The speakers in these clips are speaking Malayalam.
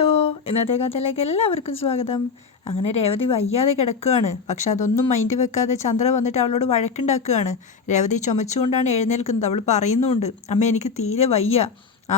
ഹലോ, ഇന്നത്തെ കഥയിലേക്ക് എല്ലാവർക്കും സ്വാഗതം. അങ്ങനെ രേവതി വയ്യാതെ കിടക്കുകയാണ്. പക്ഷെ അതൊന്നും മൈൻഡ് വെക്കാതെ ചന്ദ്ര വന്നിട്ട് അവളോട് വഴക്കുണ്ടാക്കുകയാണ്. രേവതി ചുമച്ചുകൊണ്ടാണ് എഴുന്നേൽക്കുന്നത്. അവൾ പറയുന്നുണ്ട്, അമ്മ എനിക്ക് തീരെ വയ്യ.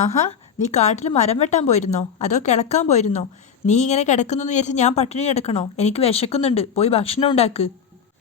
ആഹാ, നീ കാട്ടിൽ മരം വെട്ടാൻ പോയിരുന്നോ അതോ കിടക്കാൻ പോയിരുന്നോ? നീ ഇങ്ങനെ കിടക്കുന്നു വിചാരിച്ച് ഞാൻ പട്ടിണി കിടക്കണോ? എനിക്ക് വിശക്കുന്നുണ്ട്, പോയി ഭക്ഷണം ഉണ്ടാക്ക്.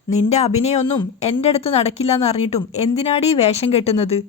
നിന്റെ അഭിനയമൊന്നും എൻ്റെ അടുത്ത് നടക്കില്ല എന്ന് അറിഞ്ഞിട്ടും എന്തിനാടി വേഷം കെട്ടുന്നത്?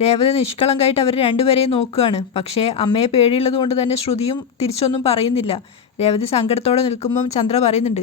രേവതി നിഷ്കളങ്കായിട്ട് അവർ രണ്ടുപേരെയും നോക്കുകയാണ്. പക്ഷേ അമ്മയെ പേടിയുള്ളത് കൊണ്ട് തന്നെ ശ്രുതിയും തിരിച്ചൊന്നും പറയുന്നില്ല. രേവതി സങ്കടത്തോടെ നിൽക്കുമ്പം ചന്ദ്ര പറയുന്നുണ്ട്,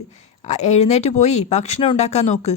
എഴുന്നേറ്റ് പോയി ഭക്ഷണം ഉണ്ടാക്കാൻ നോക്ക്.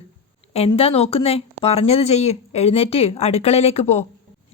എന്താ നോക്കുന്നേ? പറഞ്ഞത് ചെയ്യ്, എഴുന്നേറ്റ് അടുക്കളയിലേക്ക് പോ.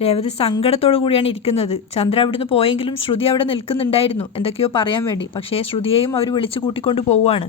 രേവതി സങ്കടത്തോടു കൂടിയാണ് ഇരിക്കുന്നത്. ചന്ദ്ര അവിടുന്ന് പോയെങ്കിലും ശ്രുതി അവിടെ നിൽക്കുന്നുണ്ടായിരുന്നു എന്തൊക്കെയോ പറയാൻ വേണ്ടി. പക്ഷേ ശ്രുതിയെയും അവർ വിളിച്ചു കൂട്ടിക്കൊണ്ട് പോവുകയാണ്.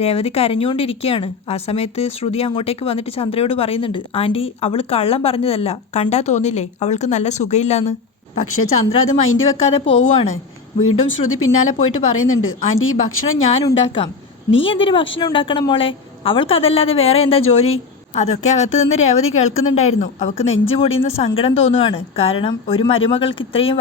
രേവതി കരഞ്ഞുകൊണ്ടിരിക്കുകയാണ്. ആ സമയത്ത് ശ്രുതി അങ്ങോട്ടേക്ക് വന്നിട്ട് ചന്ദ്രയോട് പറയുന്നുണ്ട്, ആൻറ്റി, അവൾ കള്ളം പറഞ്ഞതല്ല, കണ്ടാ തോന്നില്ലേ അവൾക്ക് നല്ല സുഖമില്ലാന്ന്. പക്ഷേ ചന്ദ്ര അത് മൈൻഡ് വെക്കാതെ പോവുകയാണ്. വീണ്ടും ശ്രുതി പിന്നാലെ പോയിട്ട് പറയുന്നുണ്ട്, ആൻറ്റി, ഭക്ഷണം ഞാൻ ഉണ്ടാക്കാം. നീ എന്തിന് ഭക്ഷണം ഉണ്ടാക്കണം മോളെ? അവൾക്ക് അതല്ലാതെ വേറെ എന്താ ജോലി? അതൊക്കെ അകത്ത് നിന്ന് രേവതി കേൾക്കുന്നുണ്ടായിരുന്നു. അവൾക്ക് നെഞ്ചു പൊടിയുന്ന സങ്കടം തോന്നുകയാണ്. കാരണം ഒരു മരുമകൾക്ക് ഇത്രയും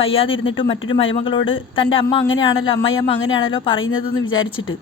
വയ്യാതിരുന്നിട്ടും മറ്റൊരു മരുമകളോട് തൻ്റെ അമ്മ അങ്ങനെയാണല്ലോ, അമ്മയമ്മ അങ്ങനെയാണല്ലോ പറയുന്നതെന്ന് വിചാരിച്ചിട്ട്.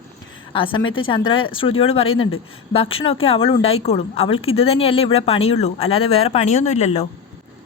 ആ സമയത്ത് ചന്ദ്ര ശ്രുതിയോട് പറയുന്നുണ്ട്, ഭക്ഷണമൊക്കെ അവൾ ഉണ്ടായിക്കോളും. അവൾക്ക് ഇത് തന്നെയല്ലേ ഇവിടെ പണിയുള്ളൂ, അല്ലാതെ വേറെ പണിയൊന്നുമില്ലല്ലോ.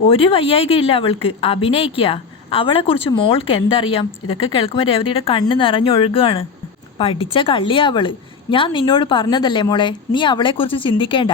ഒരു വയ്യായികയില്ല അവൾക്ക്, അഭിനയിക്കുക. അവളെക്കുറിച്ച് മോൾക്ക് എന്തറിയാം? ഇതൊക്കെ കേൾക്കുമ്പോൾ രേവതിയുടെ കണ്ണ് നിറഞ്ഞൊഴുകുകയാണ്. പഠിച്ച കള്ളിയാ അവള്. ഞാൻ നിന്നോട് പറഞ്ഞതല്ലേ മോളെ, നീ അവളെക്കുറിച്ച് ചിന്തിക്കേണ്ട,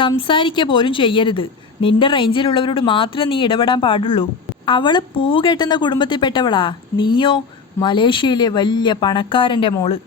സംസാരിക്കുക പോലും ചെയ്യരുത്. നിന്റെ റേഞ്ചിലുള്ളവരോട് മാത്രമേ നീ ഇടപെടാൻ പാടുള്ളൂ. അവള് പൂ കെട്ടുന്ന കുടുംബത്തിൽപ്പെട്ടവളാ. നീയോ മലേഷ്യയിലെ വലിയ പണക്കാരൻ്റെ മോള്.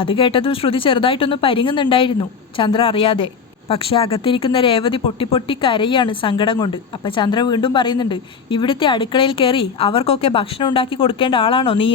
അത് കേട്ടതും ശ്രുതി ചെറുതായിട്ടൊന്ന് പരിങ്ങുന്നുണ്ടായിരുന്നു, ചന്ദ്ര അറിയാതെ. പക്ഷെ അകത്തിരിക്കുന്ന രേവതി പൊട്ടി പൊട്ടി കരയാണ് സങ്കടം കൊണ്ട്. അപ്പം ചന്ദ്ര വീണ്ടും പറയുന്നുണ്ട്, ഇവിടുത്തെ അടുക്കളയിൽ കയറി അവർക്കൊക്കെ ഭക്ഷണം ഉണ്ടാക്കി കൊടുക്കേണ്ട ആളാണോ നീ?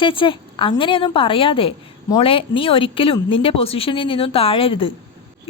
ചേച്ചേ, അങ്ങനെയൊന്നും പറയാതെ മോളെ. നീ ഒരിക്കലും നിന്റെ പൊസിഷനിൽ നിന്നും താഴരുത്.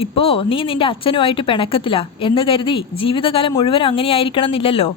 ഇപ്പോൾ നീ നിന്റെ അച്ഛനുമായിട്ട് പിണക്കത്തില എന്ന് കരുതി ജീവിതകാലം മുഴുവൻ അങ്ങനെയായിരിക്കണം എന്നില്ലല്ലോ.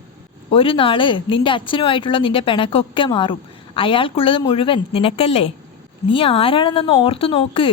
ഒരു നാള് നിന്റെ അച്ഛനുമായിട്ടുള്ള നിന്റെ പിണക്കൊക്കെ മാറും. അയാൾക്കുള്ളത് മുഴുവൻ നിനക്കല്ലേ. നീ ആരാണെന്നൊന്ന് ഓർത്തു നോക്ക്.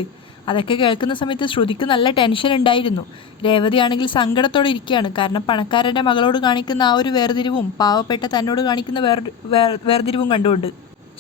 അതൊക്കെ കേൾക്കുന്ന സമയത്ത് ശ്രുതിക്ക് നല്ല ടെൻഷൻ ഉണ്ടായിരുന്നു. രേവതി ആണെങ്കിൽ സങ്കടത്തോടെ ഇരിക്കുകയാണ്. കാരണം പണക്കാരൻ്റെ മകളോട് കാണിക്കുന്ന ആ ഒരു വേർതിരിവും പാവപ്പെട്ട തന്നോട് കാണിക്കുന്ന വേർതിരിവും കണ്ടുകൊണ്ട്.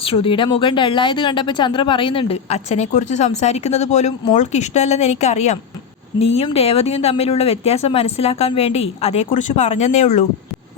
ശ്രുതിയുടെ മുഖം ഡള്ളായത് കണ്ടപ്പോൾ ചന്ദ്ര പറയുന്നുണ്ട്, അച്ഛനെക്കുറിച്ച് സംസാരിക്കുന്നത് പോലും മോൾക്ക് ഇഷ്ടമല്ലെന്ന് എനിക്കറിയാം. നീയും രേവതിയും തമ്മിലുള്ള വ്യത്യാസം മനസ്സിലാക്കാൻ വേണ്ടി അതേക്കുറിച്ച് പറഞ്ഞതേ ഉള്ളൂ.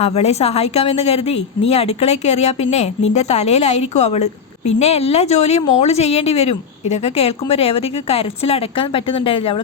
അവളെ സഹായിക്കാമെന്ന് കരുതി നീ അടുക്കളയിൽ കയറിയാൽ പിന്നെ നിന്റെ തലയിലായിരിക്കും അവള്. പിന്നെ എല്ലാ ജോലിയും മോള് ചെയ്യേണ്ടി വരും. ഇതൊക്കെ കേൾക്കുമ്പോൾ രേവതിക്ക് കരച്ചിലടക്കാൻ പറ്റുന്നുണ്ടായിരുന്നില്ല. അവൾ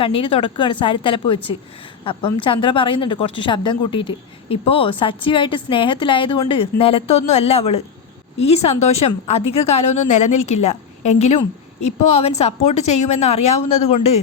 കണ്ണീര് തുടക്കുകയാണ് സാരിത്തലപ്പ് വെച്ച്. അപ്പം ചന്ദ്ര പറയുന്നുണ്ട് കുറച്ച് ശബ്ദം കൂട്ടിയിട്ട്, ഇപ്പോൾ സച്ചിയുമായിട്ട് സ്നേഹത്തിലായതുകൊണ്ട് നിലത്തൊന്നും അല്ല അവള്. ഈ സന്തോഷം അധിക കാലമൊന്നും നിലനിൽക്കില്ല. എങ്കിലും ഇപ്പോൾ അവൻ സപ്പോർട്ട് ചെയ്യുമെന്ന് അറിയാവുന്നത് കൊണ്ട്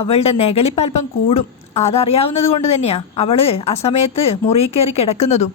അവളുടെ നെകളിപ്പൽപ്പം കൂടും. അതറിയാവുന്നത് കൊണ്ട് തന്നെയാണ് അവള് ആ സമയത്ത് മുറിയിൽ കയറി കിടക്കുന്നതും.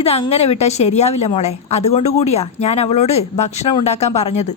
ഇതങ്ങനെ വിട്ടാൽ ശരിയാവില്ല മോളെ. അതുകൊണ്ടുകൂടിയാ ഞാൻ അവളോട് ഭക്ഷണം ഉണ്ടാക്കാൻ പറഞ്ഞത്.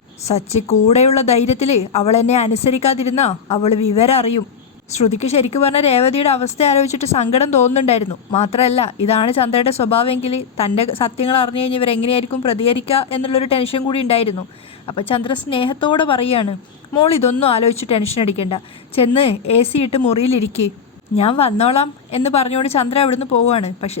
സച്ചി കൂടെയുള്ള ധൈര്യത്തിൽ അവൾ എന്നെ അനുസരിക്കാതിരുന്ന അവൾ വിവരം അറിയും. ശ്രുതിക്ക് ശരിക്കും പറഞ്ഞ രേവതിയുടെ അവസ്ഥ ആലോചിച്ചിട്ട് സങ്കടം തോന്നുന്നുണ്ടായിരുന്നു. മാത്രമല്ല, ഇതാണ് ചന്ദ്രയുടെ സ്വഭാവമെങ്കിൽ തൻ്റെ സത്യങ്ങൾ അറിഞ്ഞു കഴിഞ്ഞാൽ ഇവരെങ്ങനെയായിരിക്കും പ്രതികരിക്കുക എന്നുള്ളൊരു ടെൻഷൻ കൂടി ഉണ്ടായിരുന്നു. അപ്പോൾ ചന്ദ്ര സ്നേഹത്തോടെ പറയുകയാണ്, മോൾ ഇതൊന്നും ആലോചിച്ച് ടെൻഷൻ അടിക്കേണ്ട. ചെന്ന് AC ഇട്ട് മുറിയിലിരിക്കുക, ഞാൻ വന്നോളാം എന്ന് പറഞ്ഞുകൊണ്ട് ചന്ദ്ര അവിടുന്ന് പോവുകയാണ്. പക്ഷേ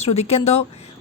ശ്രുതിക്കെന്തോ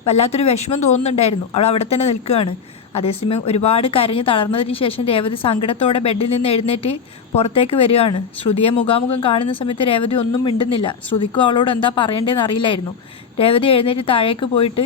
വല്ലാത്തൊരു വിഷമം തോന്നുന്നുണ്ടായിരുന്നു. അവൾ അവിടെ തന്നെ നിൽക്കുകയാണ്. അതേസമയം ഒരുപാട് കരഞ്ഞ് തളർന്നതിന് ശേഷം രേവതി സങ്കടത്തോടെ ബെഡിൽ നിന്ന് എഴുന്നേറ്റ് പുറത്തേക്ക് വരികയാണ്. ശ്രുതിയെ മുഖാമുഖം കാണുന്ന സമയത്ത് രേവതി ഒന്നും മിണ്ടുന്നില്ല. ശ്രുതിക്കും അവളോട് എന്താ പറയേണ്ടതെന്ന് അറിയില്ലായിരുന്നു. രേവതി എഴുന്നേറ്റ് താഴേക്ക് പോയിട്ട്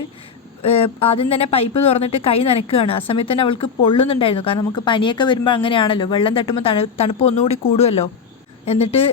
ആദ്യം തന്നെ പൈപ്പ് തുറന്നിട്ട് കൈ നനയ്ക്കുകയാണ്. ആ സമയത്ത് തന്നെ അവൾക്ക് പൊള്ളുന്നുണ്ടായിരുന്നു. കാരണം നമുക്ക് പനിയൊക്കെ വരുമ്പോൾ അങ്ങനെയാണല്ലോ, വെള്ളം തട്ടുമ്പോൾ തണുപ്പ് ഒന്നുകൂടി കൂടുമല്ലോ. എന്നിട്ട്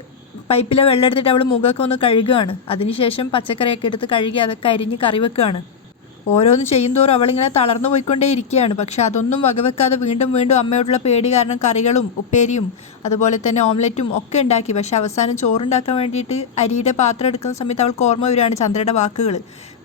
പൈപ്പിലെ വെള്ളം എടുത്തിട്ട് അവൾ മുഖമൊക്കെ ഒന്ന് കഴുകുകയാണ്. അതിനുശേഷം പച്ചക്കറിയൊക്കെ എടുത്ത് കഴുകി അതൊക്കെ അരിഞ്ഞ് കറി വെക്കുകയാണ്. ഓരോന്ന് ചെയ്യുന്തോറും അവളിങ്ങനെ തളർന്നു പോയിക്കൊണ്ടേ ഇരിക്കുകയാണ്. പക്ഷെ അതൊന്നും വകവെക്കാതെ വീണ്ടും വീണ്ടും അമ്മയോടുള്ള പേടി കാരണം കറികളും ഉപ്പേരിയും അതുപോലെ തന്നെ ഓംലെറ്റും ഒക്കെ ഉണ്ടാക്കി. പക്ഷെ അവസാനം ചോറുണ്ടാക്കാൻ വേണ്ടിയിട്ട് അരിയുടെ പാത്രം എടുക്കുന്ന സമയത്ത് അവൾക്ക് ഓർമ്മ വരികയാണ് ചന്ദ്രയുടെ വാക്കുകൾ.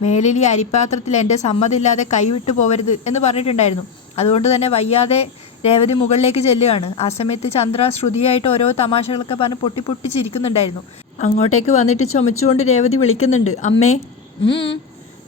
മേലിൽ ഈ അരിപ്പാത്രത്തിൽ എൻ്റെ സമ്മതമില്ലാതെ കൈവിട്ടു പോവരുത് എന്ന് പറഞ്ഞിട്ടുണ്ടായിരുന്നു. അതുകൊണ്ട് തന്നെ വയ്യാതെ രേവതി മുകളിലേക്ക് ചെല്ലുകയാണ്. ആ സമയത്ത് ചന്ദ്ര ശ്രുതിയായിട്ട് ഓരോ തമാശകളൊക്കെ പറഞ്ഞ് പൊട്ടിച്ചിരിക്കുന്നുണ്ടായിരുന്നു. അങ്ങോട്ടേക്ക് വന്നിട്ട് ചുമച്ചുകൊണ്ട് രേവതി വിളിക്കുന്നുണ്ട്, അമ്മേ.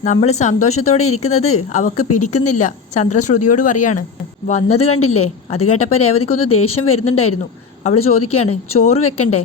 നമ്മൾ സന്തോഷത്തോടെ ഇരിക്കുന്നത് അവൾക്ക് പിടിക്കുന്നില്ല. ചന്ദ്ര ശ്രുതിയോട് പറയാണ്. വന്നത് കണ്ടില്ലേ? അത് കേട്ടപ്പോൾ രേവതിക്കൊന്ന് ദേഷ്യം വരുന്നുണ്ടായിരുന്നു. അവൾ ചോദിക്കുകയാണ്, ചോറ് വെക്കണ്ടേ?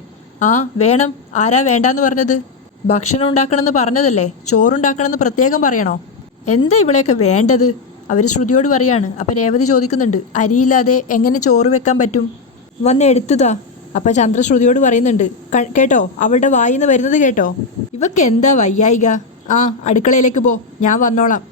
ആ വേണം. ആരാ വേണ്ടാന്ന് പറഞ്ഞത്? ഭക്ഷണം ഉണ്ടാക്കണമെന്ന് പറഞ്ഞതല്ലേ, ചോറുണ്ടാക്കണമെന്ന് പ്രത്യേകം പറയണോ? എന്താ ഇവളെയൊക്കെ വേണ്ടത്? അവർ ശ്രുതിയോട് പറയാണ്. അപ്പം രേവതി ചോദിക്കുന്നുണ്ട്, അരിയില്ലാതെ എങ്ങനെ ചോറ് വെക്കാൻ പറ്റും, വന്ന് എടുത്തതാ. അപ്പം ചന്ദ്ര ശ്രുതിയോട് പറയുന്നുണ്ട്, കേട്ടോ, അവളുടെ വായിന്ന് വരുന്നത് കേട്ടോ, ഇവക്ക് എന്താ വയ്യായിക, ആ അടുക്കളയിലേക്ക് പോ, ഞാൻ വന്നോളാം.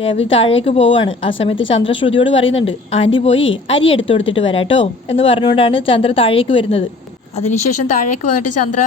രേവതി താഴേക്ക് പോവാണ്. ആ സമയത്ത് ചന്ദ്ര ശ്രുതിയോട് പറയുന്നുണ്ട്, ആൻറ്റി പോയി അരി എടുത്തു കൊടുത്തിട്ട് വരാട്ടോ എന്ന് പറഞ്ഞുകൊണ്ടാണ് ചന്ദ്ര താഴേക്ക് വരുന്നത്. അതിനുശേഷം താഴേക്ക് വന്നിട്ട് ചന്ദ്ര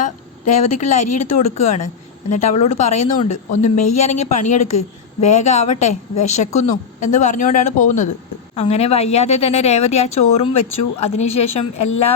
രേവതിക്കുള്ള അരി എടുത്ത് കൊടുക്കുകയാണ്. എന്നിട്ട് അവളോട് പറയുന്നുണ്ട്, ഒന്ന് മെയ്യാനെങ്കിൽ പണിയെടുക്ക്, വേഗം ആവട്ടെ, വിശക്കുന്നു എന്ന് പറഞ്ഞുകൊണ്ടാണ് പോകുന്നത്. അങ്ങനെ വയ്യാതെ തന്നെ രേവതി ആ ചോറും വെച്ചു. അതിനുശേഷം എല്ലാ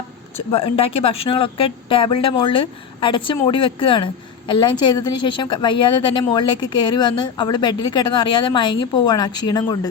ഉണ്ടാക്കിയ ഭക്ഷണങ്ങളൊക്കെ ടേബിളിൻ്റെ മുകളിൽ അടച്ച് മൂടി വെക്കുകയാണ്. എല്ലാം ചെയ്തതിന് ശേഷം വയ്യാതെ തന്നെ മുകളിലേക്ക് കയറി വന്ന് അവൾ ബെഡിൽ കിടന്ന് അറിയാതെ മയങ്ങി പോവുകയാണ് ആ ക്ഷീണം കൊണ്ട്.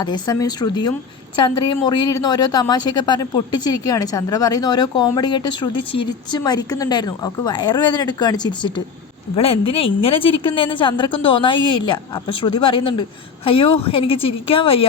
അതേസമയം ശ്രുതിയും ചന്ദ്രയും മുറിയിലിരുന്ന് ഓരോ തമാശയൊക്കെ പറഞ്ഞ് പൊട്ടിച്ചിരിക്കുകയാണ്. ചന്ദ്ര പറയുന്ന ഓരോ കോമഡി കേട്ട് ശ്രുതി ചിരിച്ച് മരിക്കുന്നുണ്ടായിരുന്നു. അവൾക്ക് വയറുവേദന എടുക്കുകയാണ് ചിരിച്ചിട്ട്. ഇവളെന്തിനാ ഇങ്ങനെ ചിരിക്കുന്നതെന്ന് ചന്ദ്രക്കും തോന്നായികയില്ല. അപ്പം ശ്രുതി പറയുന്നുണ്ട്, അയ്യോ എനിക്ക് ചിരിക്കാൻ വയ്യ,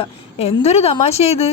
എന്തൊരു തമാശ ഇത്,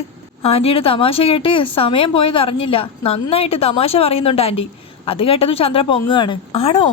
ആൻറ്റിയുടെ തമാശ കേട്ട് സമയം പോയത് അറിഞ്ഞില്ല, നന്നായിട്ട് തമാശ പറയുന്നുണ്ട് ആൻറ്റി. അത് കേട്ടത് ചന്ദ്ര പൊങ്ങുകയാണ്. ആണോ,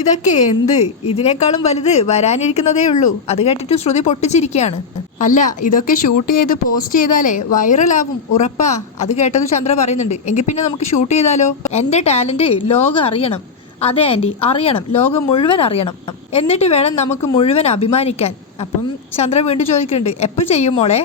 ഇതൊക്കെ എന്ത്, ഇതിനേക്കാളും വലുത് വരാനിരിക്കുന്നതേ ഉള്ളൂ. അത് കേട്ടിട്ട് ശ്രുതി പൊട്ടിച്ചിരിക്കുകയാണ്. അല്ല, ഇതൊക്കെ ഷൂട്ട് ചെയ്ത് പോസ്റ്റ് ചെയ്താലേ വൈറലാവും, ഉറപ്പാ. അത് കേട്ടത് ചന്ദ്ര പറയുന്നുണ്ട്, എങ്കിൽ പിന്നെ നമുക്ക് ഷൂട്ട് ചെയ്താലോ, എൻ്റെ ടാലൻറ്റ് ലോകം അറിയണം. അതെ ആൻറ്റി, അറിയണം, ലോകം മുഴുവൻ അറിയണം, എന്നിട്ട് വേണം നമുക്ക് മുഴുവൻ അഭിമാനിക്കാൻ. അപ്പം ചന്ദ്ര വീണ്ടും ചോദിക്കുന്നുണ്ട്, എപ്പോൾ ചെയ്യും മോളെ?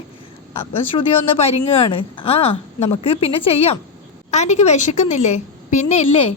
അപ്പം ശ്രുതി ഒന്ന് പരിങ്ങുകയാണ്. ആ, നമുക്ക് പിന്നെ ചെയ്യാം. ആൻറ്റിക്ക് വിശക്കുന്നില്ലേ? പിന്നെ ഇല്ലേ,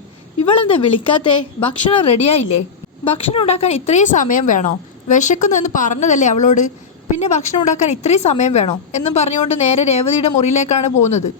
ഇവളെന്താ വിളിക്കാത്തേ? ഭക്ഷണം റെഡിയായില്ലേ? ഭക്ഷണം ഉണ്ടാക്കാൻ ഇത്രയും സമയം വേണോ? വിശക്കുന്നെന്ന് പറഞ്ഞതല്ലേ അവളോട്, പിന്നെ ഭക്ഷണം ഉണ്ടാക്കാൻ ഇത്രയും സമയം വേണോ എന്നും പറഞ്ഞുകൊണ്ട് നേരെ രേവതിയുടെ മുറിയിലേക്കാണ് പോകുന്നത്.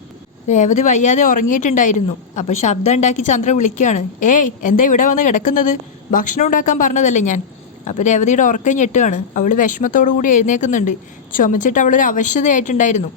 രേവതി വയ്യാതെ ഉറങ്ങിയിട്ടുണ്ടായിരുന്നു. അപ്പോൾ ശബ്ദം ഉണ്ടാക്കി ചന്ദ്ര വിളിക്കുകയാണ്, ഏയ് എന്താ ഇവിടെ വന്ന് കിടക്കുന്നത്, ഭക്ഷണം ഉണ്ടാക്കാൻ പറഞ്ഞതല്ലേ ഞാൻ. അപ്പോൾ രേവതിയുടെ ഉറക്കം ഞെട്ടുകയാണ്. അവൾ വിഷമത്തോടു കൂടി എഴുന്നേൽക്കുന്നുണ്ട്. ചുമച്ചിട്ട് അവളൊരു അവശതയായിട്ടുണ്ടായിരുന്നു.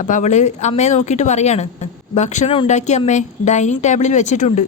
അപ്പോൾ അവൾ അമ്മയെ നോക്കിയിട്ട് പറയാണ്, ഭക്ഷണം ഉണ്ടാക്കി അമ്മേ, ഡൈനിങ് ടേബിളിൽ വെച്ചിട്ടുണ്ട്.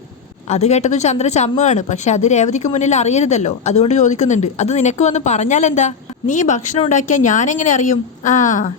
അത് കേട്ടത് ചന്ദ്ര ചമ്മുകയാണ്. പക്ഷെ അത് രേവതിക്ക് മുന്നിൽ അറിയരുതല്ലോ, അതുകൊണ്ട് ചോദിക്കുന്നുണ്ട്, അത് നിനക്ക് വന്ന് പറഞ്ഞാലെന്താ, നീ ഭക്ഷണം ഉണ്ടാക്കിയാൽ ഞാനെങ്ങനെ അറിയും? ആ,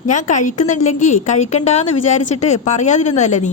ഞാൻ കഴിക്കുന്നില്ലെങ്കിൽ കഴിക്കണ്ടെന്ന് വിചാരിച്ചിട്ട് പറയാതിരുന്നതല്ലേ നീ.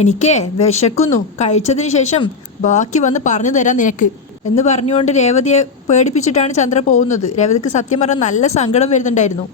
എനിക്ക് വിശക്കുന്നു, കഴിച്ചതിന് ശേഷം ബാക്കി വന്ന് പറഞ്ഞു തരാം നിനക്ക് എന്ന് പറഞ്ഞുകൊണ്ട് രേവതിയെ പേടിപ്പിച്ചിട്ടാണ് ചന്ദ്ര പോകുന്നത്. രേവതിക്ക് സത്യം പറഞ്ഞാൽ നല്ല സങ്കടം വരുന്നുണ്ടായിരുന്നു.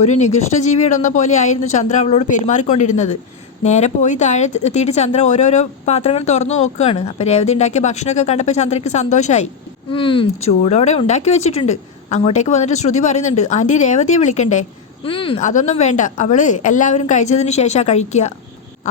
ഒരു നികൃഷ്ടജീവിയുടെ പോലെ ആയിരുന്നു ചന്ദ്ര അവളോട് പെരുമാറിക്കൊണ്ടിരുന്നത്. നേരെ പോയി താഴെ എത്തിയിട്ട് ചന്ദ്ര ഓരോരോ പാത്രങ്ങൾ തുറന്നു നോക്കുകയാണ്. അപ്പോൾ രേവതി ഉണ്ടാക്കിയ ഭക്ഷണമൊക്കെ കണ്ടപ്പോൾ ചന്ദ്രയ്ക്ക് സന്തോഷമായി. ചൂടോടെ ഉണ്ടാക്കി വെച്ചിട്ടുണ്ട്. അങ്ങോട്ടേക്ക് വന്നിട്ട് ശ്രുതി പറയുന്നുണ്ട്, ആൻറ്റി രേവതിയെ വിളിക്കണ്ടേ? അതൊന്നും വേണ്ട, അവള് എല്ലാവരും കഴിച്ചതിന് ശേഷമാണ് കഴിക്കുക.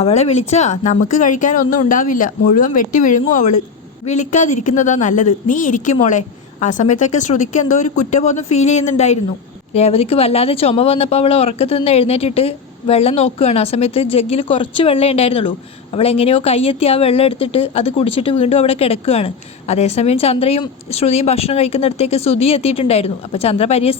അവളെ വിളിച്ചാ നമുക്ക് കഴിക്കാൻ ഒന്നും ഉണ്ടാവില്ല, മുഴുവൻ വെട്ടി വിഴുങ്ങും അവള്. വിളിക്കാതിരിക്കുന്നതാ നല്ലത്, നീ ഇരിക്കും മോളെ. ആ സമയത്തൊക്കെ ശ്രുതിക്ക് എന്തോ ഒരു കുറ്റബോധം ഫീൽ ചെയ്യുന്നുണ്ടായിരുന്നു. രേവതിക്ക് വല്ലാതെ ചുമ വന്നപ്പോൾ അവൾ ഉറക്കത്തിൽ നിന്ന് എഴുന്നേറ്റിട്ട് വെള്ളം നോക്കുകയാണ്. ആ സമയത്ത് ജഗ്ഗിൽ കുറച്ച് വെള്ളമേ ഉണ്ടായിരുന്നുള്ളൂ. അവൾ എങ്ങനെയോ കയ്യെത്തി ആ വെള്ളം എടുത്തിട്ട് അത് കുടിച്ചിട്ട് വീണ്ടും അവിടെ കിടക്കുകയാണ്. അതേസമയം ചന്ദ്രയും ശ്രുതിയും ഭക്ഷണം കഴിക്കുന്നിടത്തേക്ക് ശ്രുതി എത്തിയിട്ടുണ്ടായിരുന്നു. അപ്പോൾ ചന്ദ്ര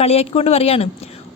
കളിയാക്കിക്കൊണ്ട് പറയാണ്,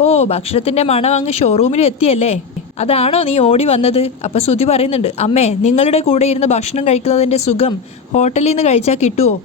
ഓ ഭക്ഷണത്തിൻ്റെ മണം അങ്ങ് ഷോറൂമിൽ എത്തിയല്ലേ, അതാണോ നീ ഓടി വന്നത്? അപ്പോൾ ശ്രുതി പറയുന്നുണ്ട്, അമ്മേ നിങ്ങളുടെ കൂടെ ഇരുന്ന് ഭക്ഷണം കഴിക്കുന്നതിൻ്റെ സുഖം ഹോട്ടലിൽ നിന്ന് കഴിച്ചാൽ കിട്ടുമോ?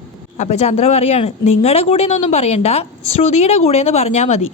അപ്പോൾ ചന്ദ്ര പറയാണ്, നിങ്ങളുടെ കൂടെ എന്നൊന്നും പറയണ്ട, ശ്രുതിയുടെ കൂടെ എന്ന് പറഞ്ഞാൽ മതി.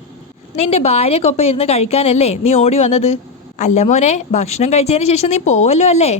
നിന്റെ ഭാര്യക്കൊപ്പം ഇരുന്ന് കഴിക്കാനല്ലേ നീ ഓടി വന്നത്? അല്ല മോനെ, ഭക്ഷണം കഴിച്ചതിന് ശേഷം നീ പോവല്ലോ അല്ലേ?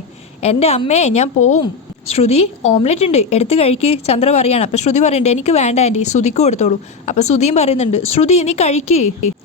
എൻ്റെ അമ്മേ, ഞാൻ പോവും. ശ്രുതി, ഓംലെറ്റ് ഉണ്ട്, എടുത്ത് കഴിക്ക്, ചന്ദ്ര പറയാണ്. അപ്പോൾ ശ്രുതി പറയുന്നുണ്ട്, എനിക്ക് വേണ്ട ആൻറ്റി, ശ്രുതിക്ക് കൊടുത്തോളൂ. അപ്പോൾ ശ്രുതിയും പറയുന്നുണ്ട്, ശ്രുതി നീ കഴിക്ക്.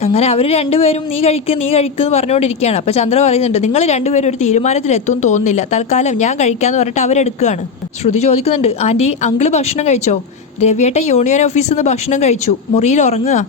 അങ്ങനെ അവർ രണ്ടുപേരും നീ കഴിക്ക് എന്ന് പറഞ്ഞുകൊണ്ടിരിക്കുകയാണ്. അപ്പോൾ ചന്ദ്ര പറയുന്നുണ്ട്, നിങ്ങൾ രണ്ടുപേരും ഒരു തീരുമാനത്തിലെത്തും തോന്നുന്നില്ല, തൽക്കാലം ഞാൻ കഴിക്കാമെന്ന് പറഞ്ഞിട്ട് അവരെടുക്കുകയാണ്. ശ്രുതി ചോദിക്കുന്നുണ്ട്, ആൻറ്റി അങ്കിള് ഭക്ഷണം കഴിച്ചോ? രവിയേട്ടൻ യൂണിയൻ ഓഫീസിൽ നിന്ന് ഭക്ഷണം കഴിച്ചു, മുറിയിൽ ഉറങ്ങുക.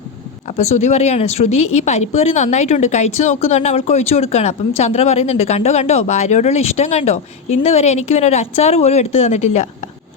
അപ്പോൾ ശ്രുതി പറയാണ്, ശ്രുതി ഈ പരിപ്പ് കറി നന്നായിട്ടുണ്ട്, കഴിച്ചു നോക്കുന്നു പറഞ്ഞാൽ അവൾക്ക് ഒഴിച്ചു കൊടുക്കുകയാണ്. അപ്പം ചന്ദ്ര പറയുന്നുണ്ട്, കണ്ടോ ഭാര്യയോടുള്ള ഇഷ്ടം കണ്ടോ, ഇന്ന് വരെ എനിക്ക് ഇവനൊരു അച്ചാർ പോലും എടുത്തു തന്നിട്ടില്ല.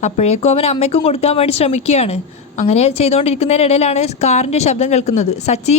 അപ്പോഴേക്കും അവൻ അമ്മയ്ക്കും കൊടുക്കാൻ വേണ്ടി ശ്രമിക്കുകയാണ്. അങ്ങനെ ചെയ്തുകൊണ്ടിരിക്കുന്നതിനിടയിലാണ് കാറിൻ്റെ ശബ്ദം കേൾക്കുന്നത്. സച്ചി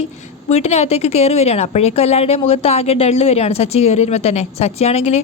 വീട്ടിനകത്തേക്ക് കയറി വരികയാണ്. അപ്പോഴേക്കും എല്ലാവരുടെയും മുഖത്ത് ആകെ ഡള്ള് വരികയാണ് സച്ചി കയറി വരുമ്പോൾ തന്നെ. സച്ചിയാണെങ്കിൽ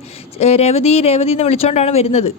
രേവതി എന്ന് വിളിച്ചുകൊണ്ടാണ് വരുന്നത്.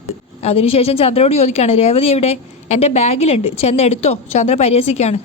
അതിനുശേഷം ചന്ദ്രയോട് ചോദിക്കുകയാണ്, രേവതി എവിടെ? എൻ്റെ ബാഗിലുണ്ട്, ചെന്നെടുത്തോ? ചന്ദ്ര പരിഹസിക്കുകയാണ്.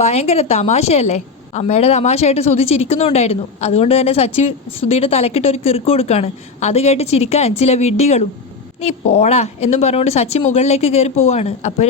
ഭയങ്കര തമാശയല്ലേ? അമ്മയുടെ തമാശയായിട്ട് ശ്രുതി ചിരിക്കുന്നുണ്ടായിരുന്നു. അതുകൊണ്ട് തന്നെ സച്ചി ശ്രുതിയുടെ തലക്കിട്ട് ഒരു കിറുക്ക് കൊടുക്കുകയാണ്. അത് കേട്ട് ചിരിക്കാൻ ചില വിഡ്ഢികളും. നീ പോടാ എന്നും പറഞ്ഞുകൊണ്ട് സച്ചി മുകളിലേക്ക് കയറി പോവുകയാണ്. അപ്പോൾ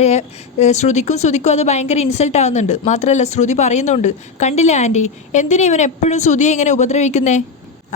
ശ്രുതിക്കും അത് ഭയങ്കര ഇൻസൾട്ട് ആവുന്നുണ്ട്. മാത്രമല്ല ശ്രുതി പറയുന്നുണ്ട്, കണ്ടില്ല ആൻറ്റി, എന്തിനാ ഇവൻ എപ്പോഴും ശ്രുതിയെ ഇങ്ങനെ ഉപദ്രവിക്കുന്നേ?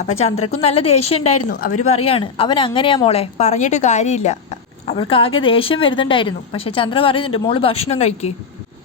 അപ്പം ചന്ദ്രക്കും നല്ല ദേഷ്യം ഉണ്ടായിരുന്നു. അവർ പറയാണ്, അവൻ അങ്ങനെയാ മോളെ, പറഞ്ഞിട്ട് കാര്യമില്ല. അവൾക്ക് ആകെ ദേഷ്യം വരുന്നുണ്ടായിരുന്നു. പക്ഷേ ചന്ദ്ര പറയുന്നുണ്ട്, മോള് ഭക്ഷണം കഴിക്ക്.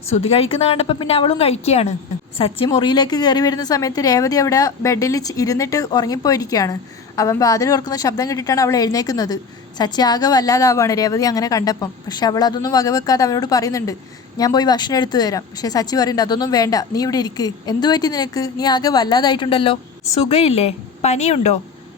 സുധി കഴിക്കുന്ന കണ്ടപ്പോൾ പിന്നെ അവളും കഴിക്കുകയാണ്. സച്ചി മുറിയിലേക്ക് കയറി വരുന്ന സമയത്ത് രേവതി അവിടെ ബെഡിൽ ഇരുന്നിട്ട് ഉറങ്ങിപ്പോയിരിക്കുകയാണ്. അവൻ വാതിൽ തുറക്കുന്ന ശബ്ദം കേട്ടിട്ടാണ് അവൾ എഴുന്നേക്കുന്നത്. സച്ചി ആകെ വല്ലാതാവാണ് രേവതി അങ്ങനെ കണ്ടപ്പം. പക്ഷെ അവൾ അതൊന്നും വകവെക്കാതെ അവനോട് പറയുന്നുണ്ട്, ഞാൻ പോയി ഭക്ഷണം എടുത്തു തരാം. പക്ഷേ സച്ചി പറയുന്നുണ്ട്, അതൊന്നും വേണ്ട, നീ ഇവിടെ ഇരിക്ക്. എന്തു പറ്റി നിനക്ക്? നീ ആകെ വല്ലാതായിട്ടുണ്ടല്ലോ, സുഖയില്ലേ, പനിയുണ്ടോ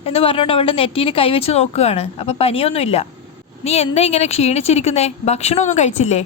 എന്ന് പറഞ്ഞുകൊണ്ട് അവളുടെ നെറ്റിയിൽ കൈവച്ച് നോക്കുകയാണ്. അപ്പോൾ പനിയൊന്നുമില്ല. നീ എന്താ ഇങ്ങനെ ക്ഷീണിച്ചിരിക്കുന്നേ? ഭക്ഷണമൊന്നും കഴിച്ചില്ലേ?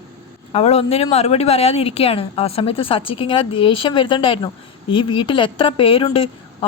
അവൾ ഒന്നിനും മറുപടി പറയാതെ ഇരിക്കുകയാണ്. ആ സമയത്ത് സച്ചിക്ക് ഇങ്ങനെ ദേഷ്യം വരുന്നുണ്ടായിരുന്നു. ഈ വീട്ടിൽ എത്ര പേരുണ്ട്,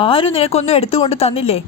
ആരും നിനക്കൊന്നും എടുത്തുകൊണ്ട് തന്നില്ലേ?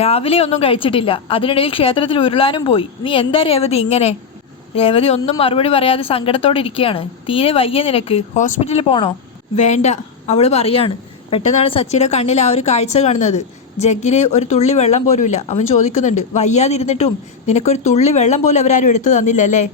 രാവിലെ ഒന്നും കഴിച്ചിട്ടില്ല, അതിനിടയിൽ ക്ഷേത്രത്തിൽ ഉരുളാനും പോയി. നീ എന്താ രേവതി ഇങ്ങനെ? രേവതി ഒന്നും മറുപടി പറയാതെ സങ്കടത്തോടെ ഇരിക്കുകയാണ്. തീരെ വയ്യ നിനക്ക്? ഹോസ്പിറ്റലിൽ പോണോ? വേണ്ട, അവൾ പറയാണ്. പെട്ടെന്നാണ് സച്ചിയുടെ കണ്ണിൽ ആ ഒരു കാഴ്ച കാണുന്നത്. ജഗ്ഗിൽ ഒരു തുള്ളി വെള്ളം പോലുമില്ല. അവൻ ചോദിക്കുന്നുണ്ട്, വയ്യാതിരുന്നിട്ടും നിനക്കൊരു തുള്ളി വെള്ളം പോലും അവരാരും എടുത്തു തന്നില്ല അല്ലേ?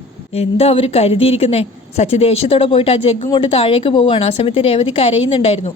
എന്താ അവർ കരുതിയിരിക്കുന്നേ? സച്ചി ദേഷ്യത്തോടെ പോയിട്ട് ആ ജഗ്ഗും കൊണ്ട് താഴേക്ക് പോവുകയാണ്. ആ സമയത്ത് രേവതി കരയുന്നുണ്ടായിരുന്നു.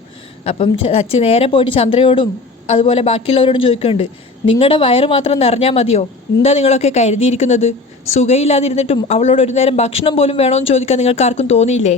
അപ്പം സച്ചി നേരെ പോയിട്ട് ചന്ദ്രയോടും അതുപോലെ ബാക്കിയുള്ളവരോടും ചോദിക്കുന്നുണ്ട്, നിങ്ങളുടെ വയറ് മാത്രം നിറഞ്ഞാൽ മതിയോ? എന്താ നിങ്ങളൊക്കെ കരുതിയിരിക്കുന്നത്? സുഖയില്ലാതിരുന്നിട്ടും അവളോട് ഒരു നേരം ഭക്ഷണം പോലും വേണമെന്ന് ചോദിക്കാൻ നിങ്ങൾക്ക് ആർക്കും തോന്നിയില്ലേ?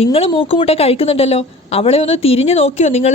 നിങ്ങൾ മൂക്കുമുട്ടെ കഴിക്കുന്നുണ്ടല്ലോ, അവളെ ഒന്ന് തിരിഞ്ഞു നോക്കിയോ നിങ്ങൾ?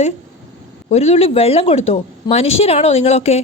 ഒരു തുള്ളി വെള്ളം കൊടുത്തോ? മനുഷ്യരാണോ നിങ്ങളൊക്കെ?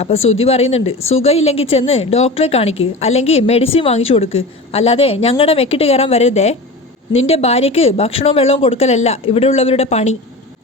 അപ്പോൾ സുധി പറയുന്നുണ്ട്, സുഖമില്ലെങ്കിൽ ചെന്ന് ഡോക്ടറെ കാണിക്ക്, അല്ലെങ്കിൽ മെഡിസിൻ വാങ്ങിച്ചു കൊടുക്ക്, അല്ലാതെ ഞങ്ങളുടെ മെക്കിട്ട് കയറാൻ വരരുതേ. നിന്റെ ഭാര്യയ്ക്ക് ഭക്ഷണവും വെള്ളവും കൊടുക്കലല്ല ഇവിടെയുള്ളവരുടെ പണി.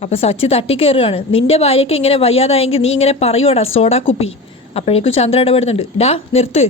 അപ്പോൾ സച്ചി തട്ടിക്കയറുകയാണ്. നിന്റെ ഭാര്യയ്ക്ക് ഇങ്ങനെ വയ്യാതായെങ്കിൽ നീ ഇങ്ങനെ പറയുവാടാ സോഡാ കുപ്പി. അപ്പോഴേക്കും ചന്ദ്ര ഇടപെടുന്നുണ്ട്, ഡാ നിർത്ത്,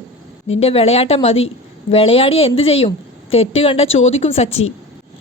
നിന്റെ വിളയാട്ടം മതി. വിളയാടിയ എന്ത് ചെയ്യും? തെറ്റ് കണ്ട ചോദിക്കും സച്ചി.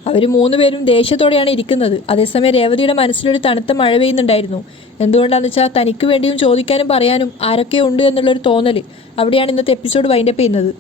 അവർ 3 പേരും ദേഷ്യത്തോടെയാണ് ഇരിക്കുന്നത്. അതേസമയം രേവതിയുടെ മനസ്സിലൊരു തണുത്ത മഴ പെയ്യുന്നുണ്ടായിരുന്നു. എന്തുകൊണ്ടാണെന്ന് വെച്ചാൽ തനിക്ക് വേണ്ടിയും ചോദിക്കാനും പറയാനും ആരൊക്കെ ഉണ്ട് എന്നുള്ളൊരു തോന്നൽ. അവിടെയാണ് ഇന്നത്തെ എപ്പിസോഡ് വൈൻഡപ്പ് ചെയ്യുന്നത്.